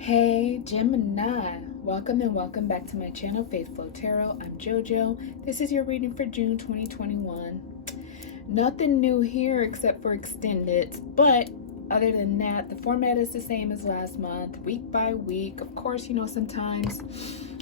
Hey Gemini, welcome and welcome back to my channel Faithful Tarot. I'm JoJo. This is your reading for June 2021. Nothing new here except for extended, but other than that, the format is the same as last month, week by week. Of course, sometimes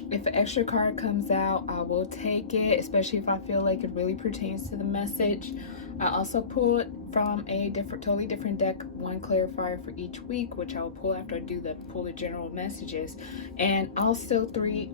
if an extra card comes out, I will take it, especially if I feel like it really pertains to the message. I also pull it from a totally different deck, one clarifier for each week, which I will pull after I do pull the general messages, and also three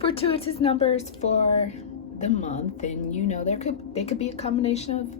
fortuitous numbers for the month. And they could be a combination of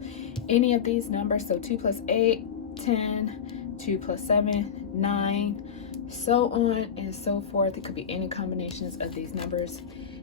any of these numbers. So 2 plus 8, 10, 2 plus 7, 9, so on and so forth. It could be any combinations of these numbers.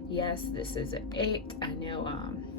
Yes, this is an 8. I know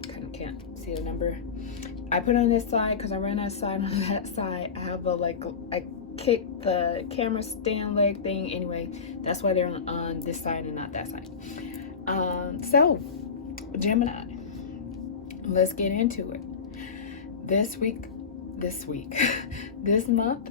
kind of can't see the number. I put on this side because I ran outside on that side. I have I kicked the camera stand leg thing. Anyway, that's why they're on this side and not that side. So Gemini, let's get into it. This month,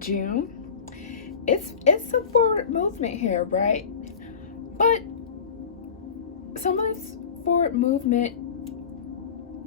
June, it's a forward movement here, right? But some of this forward movement,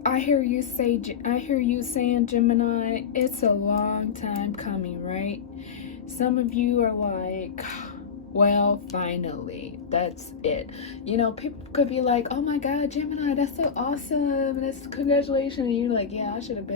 I hear you saying, Gemini, it's a long time coming, right? Some of you are like, well, finally, that's it. People could be like, oh my God, Gemini, that's so awesome. That's congratulations. And you're like, yeah, I should have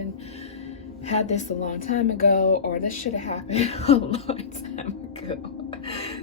had this a long time ago, or this should have happened a long time ago.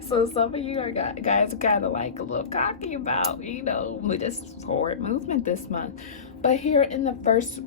So some of you guys are kind of like a little cocky about, with this forward movement this month. But here in the first,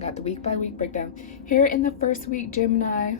got the week by week breakdown. Here in the first week, Gemini,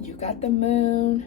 you got the moon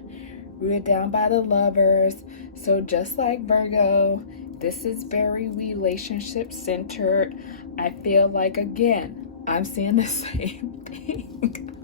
rooted down by the lovers. So just like Virgo, this is very relationship centered. I feel like, again, I'm seeing the same thing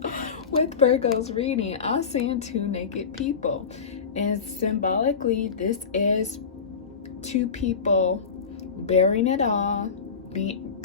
with Virgo's reading. I'm seeing two naked people. And symbolically, this is two people bearing it all, being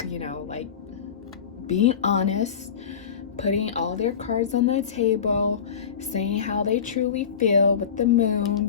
honest, putting all their cards on the table, saying how they truly feel with the moon.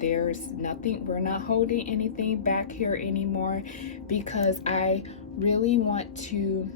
There's nothing, we're not holding anything back here anymore, because I really want to,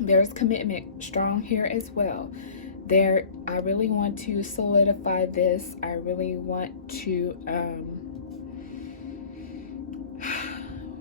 there's commitment strong here as well. I really want to solidify this. I really want to,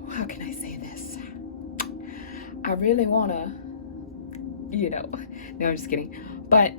how can I say this? I really want to, no, I'm just kidding. But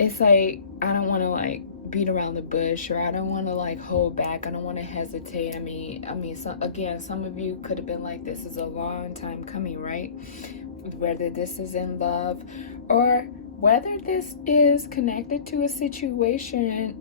it's like, I don't want to beat around the bush, or I don't want to hold back. I don't want to hesitate. I mean, some of you could have been like, this is a long time coming, right? Whether this is in love, or whether this is connected to a situation,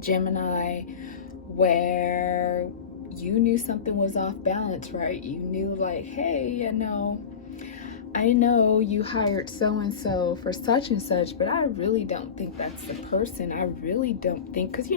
Gemini, where you knew something was off balance, right? You knew hey, I know you hired so-and-so for such and such, but I really don't think that's the person. I really don't think, because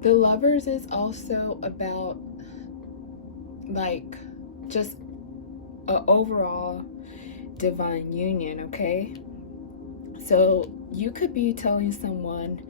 the lovers is also about just a overall divine union, okay? So you could be telling someone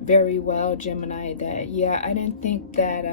very well, Gemini, that yeah, I didn't think that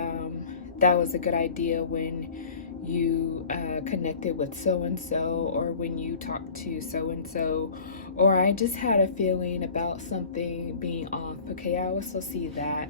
that was a good idea when you connected with so-and-so, or when you talked to so-and-so, or I just had a feeling about something being off. Okay, I also see that.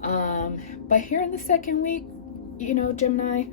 But here in the second week, Gemini,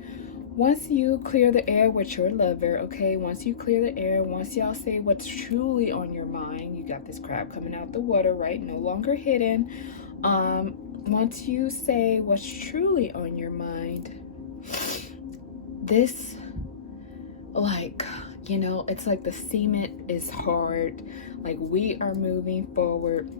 once you clear the air with your lover, okay, once you clear the air, once y'all say what's truly on your mind, you got this crab coming out the water, right? No longer hidden. Once you say what's truly on your mind, this, it's like the cement is hard. We are moving forward.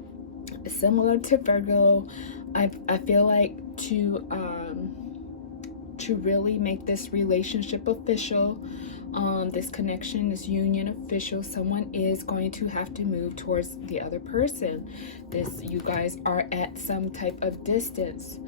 Similar to Virgo, I feel like to really make this relationship official, this connection, this union official, someone is going to have to move towards the other person. You guys are at some type of distance,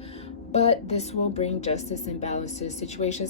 but this will bring justice and balance to the situation.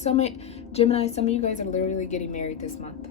Gemini, some of you guys are literally getting married this month,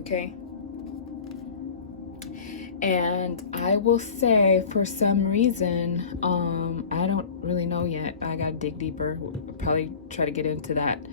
okay? And I will say, for some reason, I don't really know yet. I gotta dig deeper. We'll probably try to get into that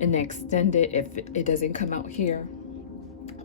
and extend it if it doesn't come out here.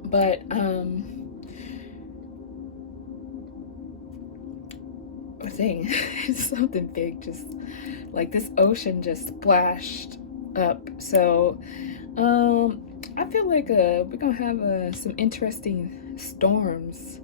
But I'm saying it's something big, just like this ocean just splashed up. So I feel like we're gonna have some interesting storms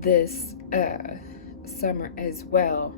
this summer as well.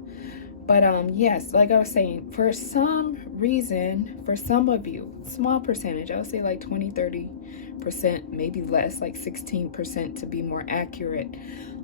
But yes, like I was saying, for some reason, for some of you, small percentage, I would say like 20-30%, maybe less, like 16% to be more accurate.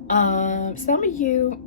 Some of you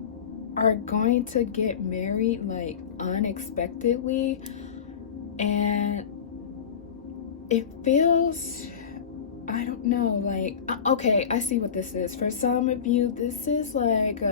are going to get married like unexpectedly, and it feels, I don't know, like, okay, I see what this is. For some of you, this is like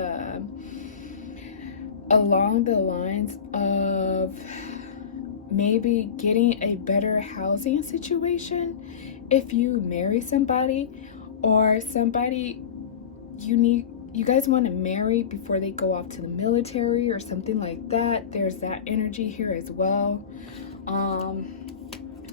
along the lines of maybe getting a better housing situation if you marry somebody, or somebody you guys want to marry before they go off to the military or something like that. There's that energy here as well.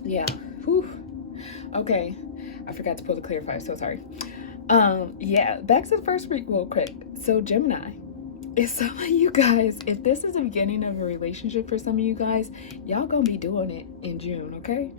Yeah. Whew. Okay, I forgot to pull the clarifier, so sorry. Yeah, back to the first week real quick. So Gemini, if some of you guys, if this is the beginning of a relationship for some of you guys, y'all gonna be doing it in June, okay?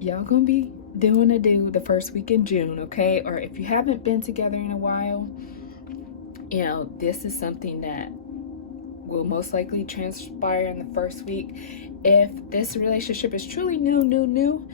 Y'all gonna be doing the first week in June, okay? Or if you haven't been together in a while, you know, this is something that will most likely transpire in the first week. If this relationship is truly new,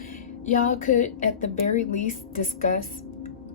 y'all could at the very least discuss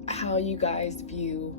how you guys view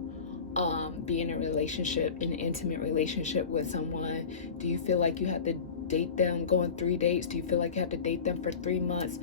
being in a relationship, in an intimate relationship with someone. Do you feel like you have to date them, go on 3 dates? Do you feel like you have to date them for 3 months?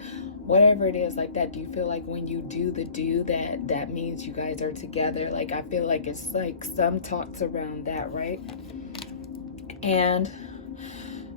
Whatever it is like that. Do you feel like when you do that means you guys are together? Like, I feel like it's like some talks around that, right? And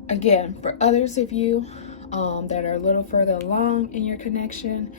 again, for others of you that are a little further along in your connection,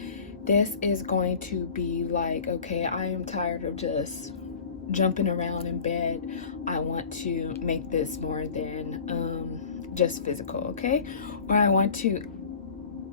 this is going to be like, okay, I am tired of just jumping around in bed. I want to make this more than just physical, okay? Or I want to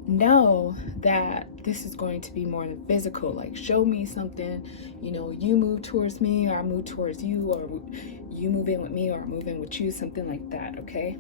know that this is going to be more than physical. Like, show me something, you know, you move towards me, or I move towards you, or you move in with me, or I move in with you, something like that, okay?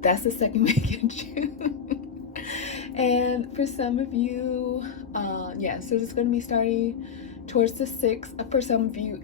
That's the second week in June. And for some of you, yeah, so it's going to be starting towards the 6th. For some of you,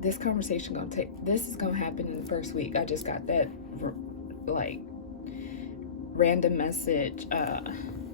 this conversation this is gonna happen in the first week. I just got that like random message.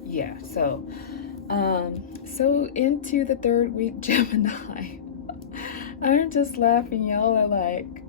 Yeah, so into the third week, Gemini. I'm just laughing. Y'all are like,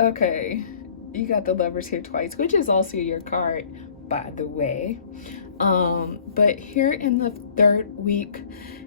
okay, you got the Lovers here twice, which is also your card, by the way. But here in the third week,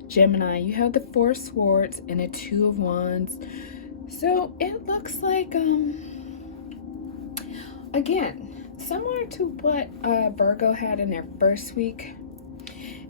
Gemini, you have the 4 swords and a 2 of wands. So it looks like, again, similar to what Virgo had in their first week.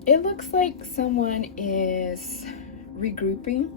It looks like someone is regrouping.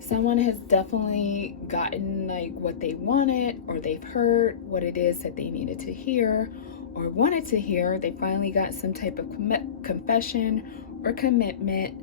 Someone has definitely gotten like what they wanted, or they've heard what it is that they needed to hear or wanted to hear. They finally got some type of confession or commitment,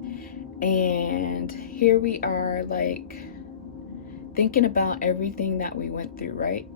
and here we are, like, thinking about everything that we went through, right?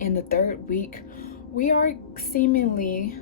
In the third week, we are seemingly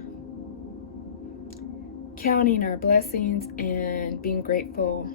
counting our blessings and being grateful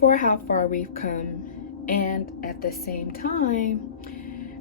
for how far we've come, and at the same time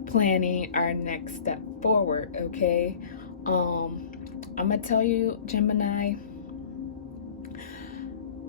planning our next step forward, okay? I'm gonna tell you, Gemini,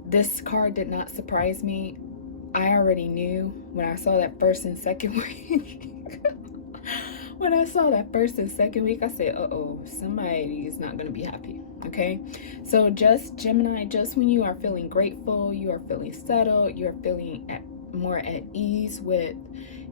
this card did not surprise me. I already knew when I saw that first and second week. When I saw that first and second week, I said, uh-oh, somebody is not going to be happy, okay? So just, Gemini, just when you are feeling grateful, you are feeling settled, you're feeling more at ease with,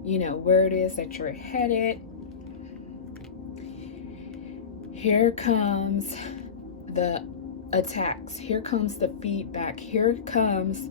you know, where it is that you're headed, here comes the attacks. Here comes the feedback. Here comes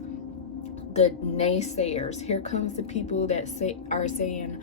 the naysayers. Here comes the people that are saying,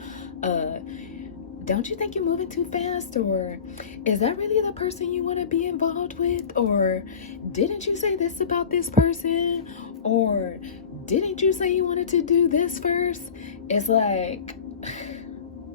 don't you think you're moving too fast? Or is that really the person you want to be involved with? Or didn't you say this about this person? Or didn't you say you wanted to do this first? It's like,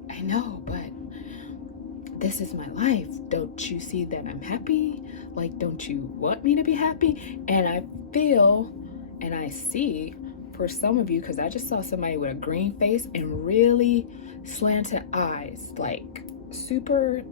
I know, but this is my life. Don't you see that I'm happy? Like, don't you want me to be happy? And I feel and I see for some of you, because I just saw somebody with a green face and really slanted eyes, like super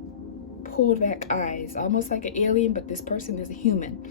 pulled back eyes, almost like an alien, but this person is a human.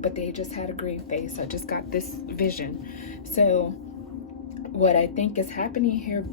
But they just had a green face. I just got this vision. So what I think is happening here,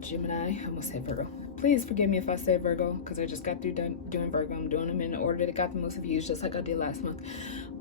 Gemini, I almost said Virgo. Please forgive me if I said Virgo, because I just got through doing Virgo. I'm doing them in the order that it got the most views, just like I did last month.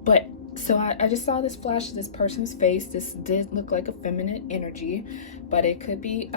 But so I just saw this flash of this person's face. This did look like a feminine energy, but it could be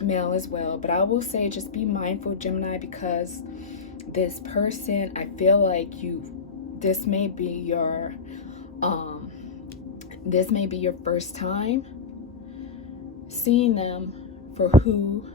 male as well. But I will say, just be mindful, Gemini, because this person, I feel like this may be your first time seeing them for who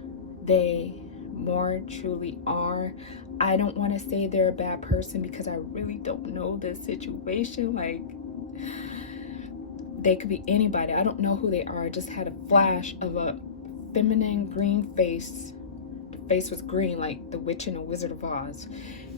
they more truly are. I don't want to say they're a bad person because I really don't know the situation. Like, they could be anybody. I don't know who they are. I just had a flash of a feminine green face. The face was green, like the witch in a Wizard of Oz,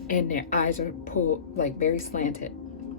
and their eyes are pulled, like very slanted,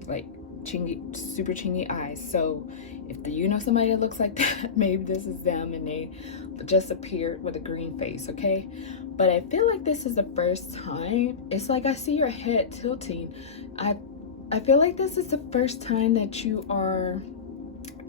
like chingy, super chingy eyes. So if you know somebody that looks like that, maybe this is them, and they just appeared with a green face, okay? But I feel like this is the first time. It's like I see your head tilting. I feel like this is the first time that you are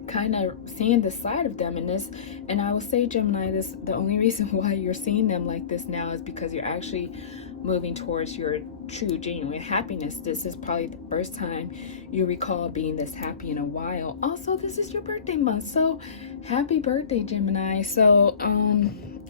kind of seeing the side of them in this. And I will say, Gemini, the only reason why you're seeing them like this now is because you're actually moving towards your true, genuine happiness. This is probably the first time you recall being this happy in a while. Also, this is your birthday month, so happy birthday, Gemini. So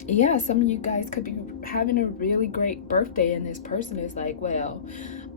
yeah, some of you guys could be having a really great birthday, and this person is like, well,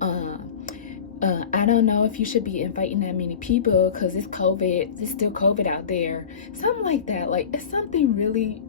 I don't know if you should be inviting that many people because it's COVID. It's still COVID out there. Something like that. Like, it's something really,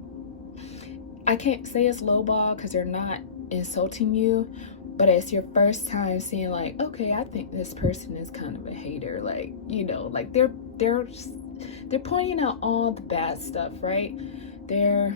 I can't say it's lowball because they're not insulting you, but it's your first time seeing, like, okay, I think this person is kind of a hater. Like, you know, like they're pointing out all the bad stuff, right? They're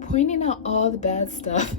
pointing out all the bad stuff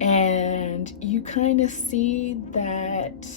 and you kind of see that,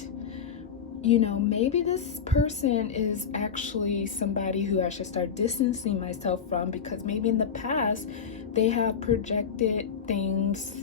you know, maybe this person is actually somebody who I should start distancing myself from, because maybe in the past they have projected things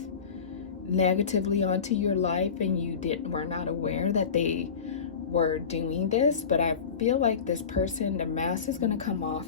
negatively onto your life and you were not aware that they were doing this. But I feel like this person, the mask is going to come off.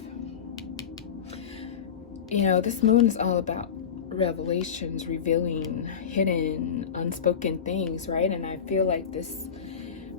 You know, this moon is all about revelations, revealing hidden, unspoken things, right? And I feel like this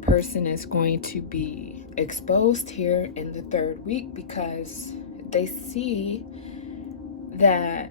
person is going to be exposed here in the third week because they see that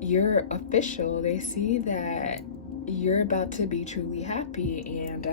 you're official. They see that you're about to be truly happy, and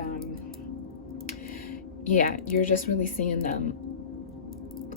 yeah, you're just really seeing them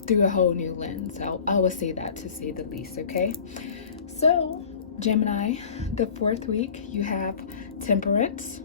through a whole new lens. I would say that, to say the least. Okay, so Gemini, the fourth week, you have Temperance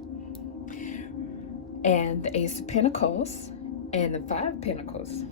and the Ace of Pentacles and the Five of Pentacles.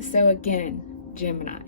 So again, Gemini,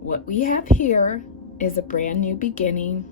what we have here is a brand new beginning,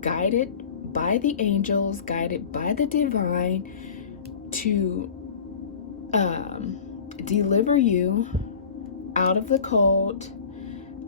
guided by the angels, guided by the divine to deliver you out of the cold,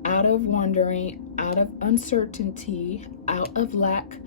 out of wondering, out of uncertainty, out of lack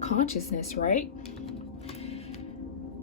consciousness, right?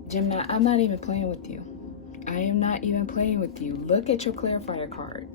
Gemini, I'm not even playing with you. I am not even playing with you. Look at your clarifier card.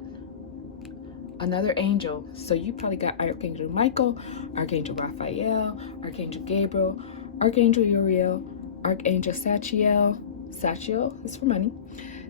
Another angel. So you probably got Archangel Michael, Archangel Raphael, Archangel Gabriel, Archangel Uriel, Archangel Sachiel. Sachiel is for money.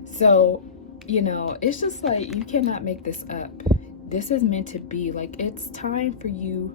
So, you know, it's just like, you cannot make this up. This is meant to be. Like, it's time for you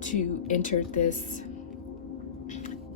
to enter this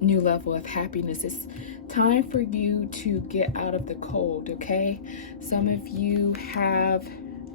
new level of happiness. It's time for you to get out of the cold, okay? Some of you have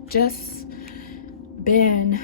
just been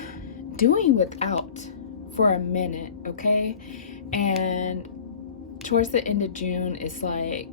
doing without for a minute, okay? And towards the end of June, it's like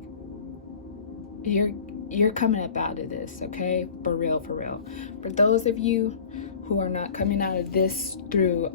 you're coming up out of this, okay? For real, for real. For those of you who are not coming out of this through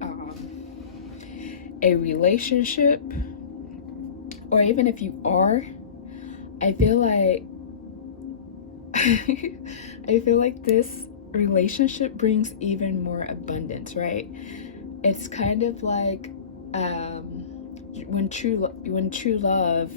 a relationship, or even if you are, I feel like I feel like this relationship brings even more abundance, right? It's kind of like when true love,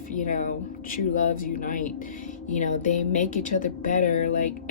true loves unite. They make each other better. Like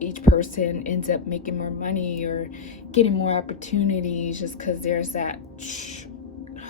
each person ends up making more money or getting more opportunities just because there's that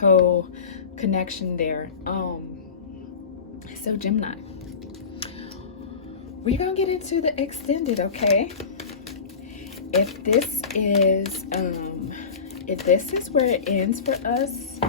whole connection there. So Gemini, we're gonna get into the extended, okay? If this is where it ends for us,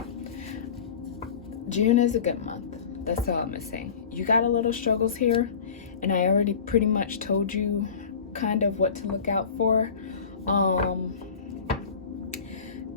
June is a good month. That's all I'm gonna say. You got a little struggles here, and I already pretty much told you kind of what to look out for.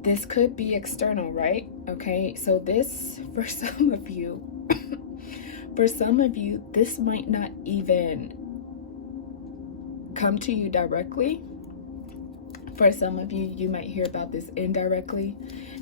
This could be external, right? Okay, so this, for some of you, this might not even come to you directly. For some of you, you might hear about this indirectly.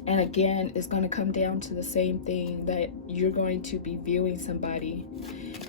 And again, it's going to come down to the same thing, that you're going to be viewing somebody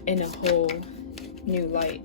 in a whole new light.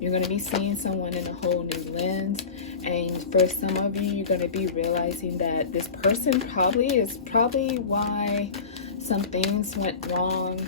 You're going to be seeing someone in a whole new lens. And for some of you, you're going to be realizing that this person is probably why some things went wrong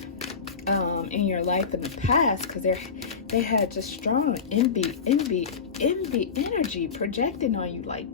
in your life in the past, because they had just strong envy energy projecting on you, like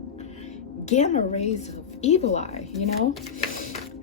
gamma rays of evil eye.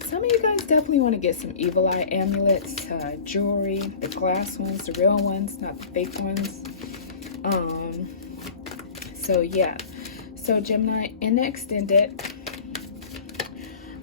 Some of you guys definitely want to get some evil eye amulets, jewelry, the glass ones, the real ones, not the fake ones. So yeah, so Gemini, in the extended,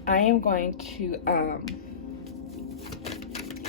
I am going to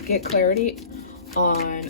get clarity on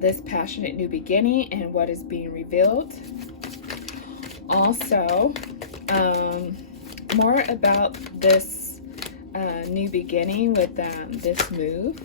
this passionate new beginning and what is being revealed. Also, more about this new beginning with this move.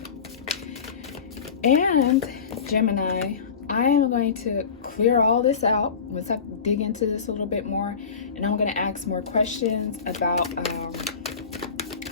And Gemini, I am going to clear all this out. Let's dig into this a little bit more, and I'm going to ask more questions about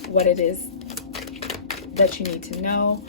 what it is that you need to know,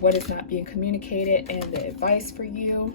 what is not being communicated, and the advice for you.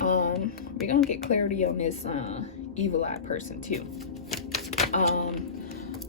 We're going to get clarity on this evil eye person too.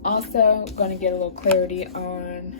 Also going to get a little clarity on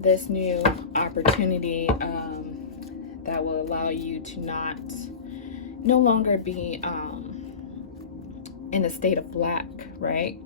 this new opportunity that will allow you to no longer be in a state of lack, right?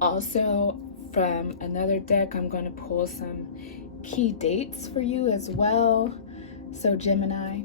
Also, from another deck, I'm going to pull some key dates for you as well. So Gemini,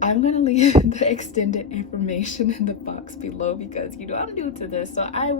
I'm going to leave the extended information in the box below because I'm new to this. So I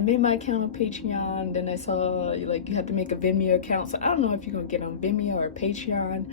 made my account on Patreon, then I saw you have to make a Vimeo account. So I don't know if you're going to get on Vimeo or Patreon,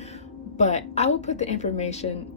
but I will put the information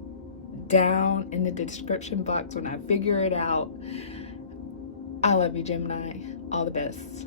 down in the description box when I figure it out. I love you, Gemini. All the best.